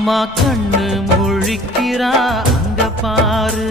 அம்மா கண்ணு முழிக்கிறா அங்க பாரு,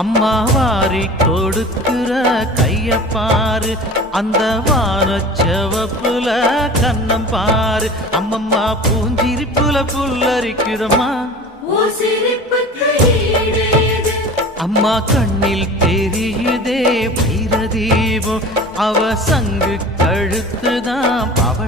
அம்மா வாரி கொடுக்கிற கைய பாரு, அந்த வானச்சவப்புல கண்ணம் பாரு. அம்மம்மா பூஞ்சிரிப்புல புல்லரிக்குதம்மா, அம்மா கண்ணில் தெரியுதே வைரதீபம், அவ சங்கு கழுத்துதான் பவள